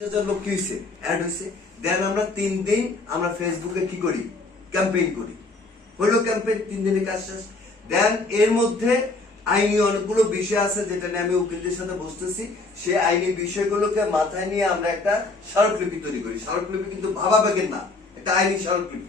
লোক কি হইছে অ্যাড হইছে দেন আমরা 3 দিন আমরা ফেসবুকে কি করি ক্যাম্পেইন করি হলো ক্যাম্পেইন 3 দিনের কাজ শেষ দেন এর মধ্যে আইনি অনেকগুলো বিষয় আছে যেটা নিয়ে আমি উকিলদের সাথে বসতেছি সেই আইনি বিষয়গুলোকে মাথায় নিয়ে আমরা একটা স্মারকলিপি তৈরি করি স্মারকলিপি কিন্তু ভাবাবেগের না এটা আইনি স্মারকলিপি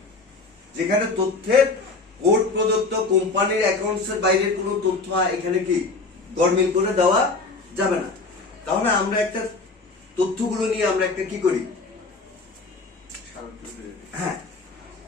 যেখানে তথ্যের কোর্ট প্রদত্ত কোম্পানির অ্যাকাউন্টসের বাইরে কোনো তথ্য এখানে কি গরমিল করে দেওয়া যাবে না তাহলে আমরা একটা তথ্যগুলো নিয়ে আমরা একটা কি করি হ্যাঁ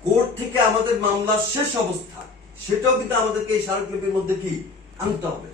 কোর্ট থেকে আমাদের মামলার শেষ অবস্থা সেটাও কিন্তু আমাদেরকে এই স্মারকলিপির মধ্যে কি আনতে হবে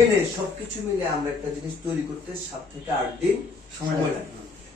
এনে সবকিছু মিলে আমরা একটা জিনিস তৈরি করতে 7 থেকে 8 দিন সময় লাগে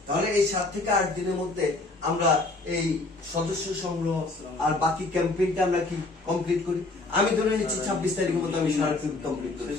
তাহলে এই 7 থেকে 8 দিনের মধ্যে আমরা এই সদস্য সংগ্রহ আর বাকি ক্যাম্পেইনটা আমরা কি কমপ্লিট করি আমি ধরে নিচ্ছি 26 তারিখের মধ্যে আমি স্মারকলিপি কমপ্লিট করি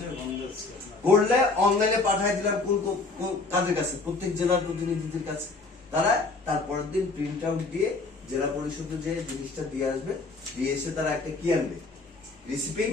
করলে অনলাইনে পাঠিয়ে দিলাম কোন কাদের কাছে প্রত্যেক জেলার প্রতিনিধিদের কাছে তারা তারপরের দিন প্রিন্ট আউট দিয়ে জেলা পরিষদে যে জিনিসটা দিয়ে আসবে দিয়ে এসে তারা একটা কি আনবে রিসিপিং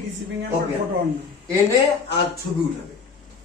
এনে আর ছবি উঠাবে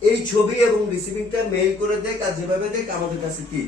এই ছবি এবং রিসিপিংটা মেইল করে দেখ আর যেভাবে দেখ আমাদের কাছে কি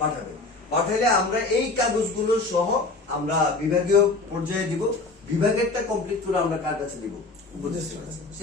পাঠাবে পাঠাইলে আমরা এই কাগজগুলো সহ আমরা বিভাগীয় পর্যায়ে দিব বিভাগেরটা কমপ্লিট করে আমরা কার কাছে দিব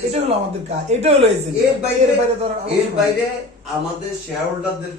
এটা হলো আমাদের কাজ এটা হলো এর বাইরে আমাদের শেয়ার হোল্ডারদের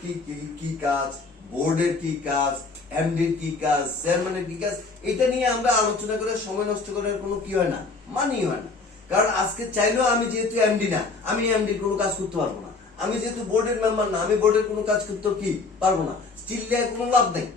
কি কাজ বোর্ডের কি কাজ এমডির কি কাজ চেয়ারম্যানের কি কাজ এটা নিয়ে আমরা আলোচনা করে সময় নষ্ট করার কোনো কি হয় না মানি হয় না কারণ আজকে চাইলেও আমি যেহেতু এমডি না আমি এমডির কোনো কাজ করতে পারবো না আমি যেহেতু বোর্ডের মেম্বার না আমি বোর্ডের কোনো কাজ করতে কি পারবো না স্টিল দেওয়ার কোনো লাভ নেই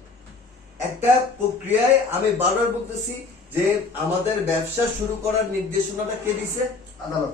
একটা প্রক্রিয়ায় আমি বারবার বলতেছি যে আমাদের ব্যবসা শুরু করার নির্দেশনাটা কে দিছে আদালত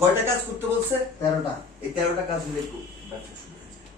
কয়টা কাজ করতে বলছে 13টা এই 13টা কাজ হলে ব্যবসা শুরু হয়ে যায়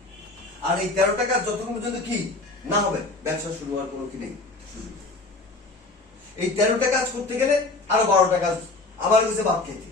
আর এই 13টা কাজ যতক্ষণ পর্যন্ত কি না হবে ব্যবসা শুরু হওয়ার কোনো কি নেই এই 13টা কাজ করতে গেলে আরো 12টা কাজ আবার গেছে ভাত খাইতে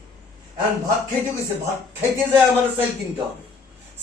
এখন ভাত খাইতে গেছে ভাত খাইতে যায় আমার চাইল কিনতে হবে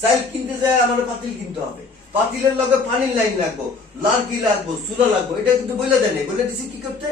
চাইল কিনতে যায় আমার পাতিল কিনতে হবে পাতিলের লগে পানির লাইন লাগবো লার্কি লাগবো চুলা লাগবো এটা কিন্তু বলে দেয় নাই বলে দিছি কি করতে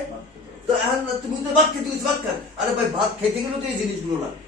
তো এখন তুমি তো ভাত খেতে গেছো ভাত খান আরে ভাই ভাত খেতে গেলে তো এই জিনিসগুলো লাগবে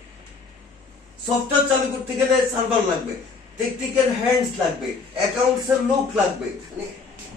সফটওয়্যার চালু করতে গেলে সার্ভার লাগবে টেকনিক্যাল হ্যান্ডস লাগবে অ্যাকাউন্টস এর লোক লাগবে মানে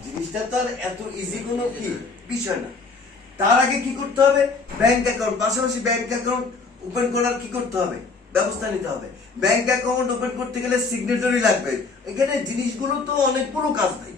জিনিসটা তো আর এত ইজি কোনো কি বিষয় না তার আগে কি করতে হবে ব্যাংক অ্যাকাউন্ট পাশাপাশি ব্যাংক অ্যাকাউন্ট ওপেন করার কি করতে হবে ব্যবস্থা নিতে হবে ব্যাংক অ্যাকাউন্ট ওপেন করতে গেলে সিগনেচারি লাগবে এখানে জিনিসগুলো তো অনেকগুলো কাজ ভাই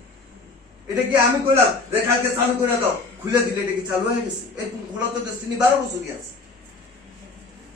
এটা কি আমি কইলাম রেখাকে চালু করে দাও খুলে দিলে এটা কি চালু হয়ে গেছে এরকম খোলা তো ডেস্টিনি 12 বছরই আছে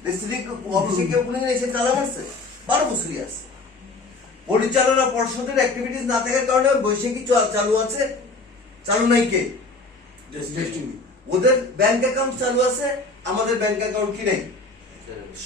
ডেস্টিনি অফিসে কেউ কোনো এসে চালা মারছে 12 বছরই আছে পরিচালনা পর্ষদের অ্যাক্টিভিটিস না থাকার কারণে বৈশাখী চালু আছে চালু নাই কে ডেস্টিনি ওদের ব্যাংক অ্যাকাউন্ট চালু আছে আমাদের ব্যাংক অ্যাকাউন্ট কি নেই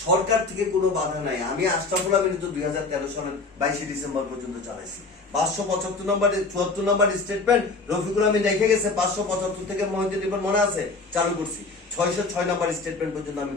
সরকার থেকে কোনো বাধা নাই আমি আশরাফুল আমিন তো 2013 সালের 22 ডিসেম্বর পর্যন্ত চালাইছি 575 নম্বর 74 নম্বর স্টেটমেন্ট রফিকুল আমিন রেখে গেছে 575 থেকে মহিউদ্দিন রিপন মনে আছে চালু করছি 606 নম্বর স্টেটমেন্ট পর্যন্ত আমি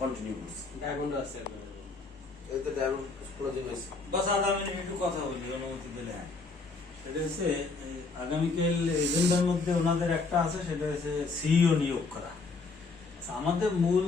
কন্টিনিউ করছি ডায়মন্ড আছে এই তো ডায়মন্ড ক্লোজিং হইছে বস আমি একটু কথা বলি অনুমতি দিলে সেটা হচ্ছে আগামীকাল এজেন্ডার মধ্যে ওনাদের একটা আছে সেটা হচ্ছে সিইও নিয়োগ করা আমাদের মূল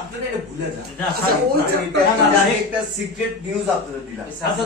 আপনারা এটা ভুলে যান এটা আচ্ছা ওই একটা সিক্রেট নিউজ আপনারা দিলাম আচ্ছা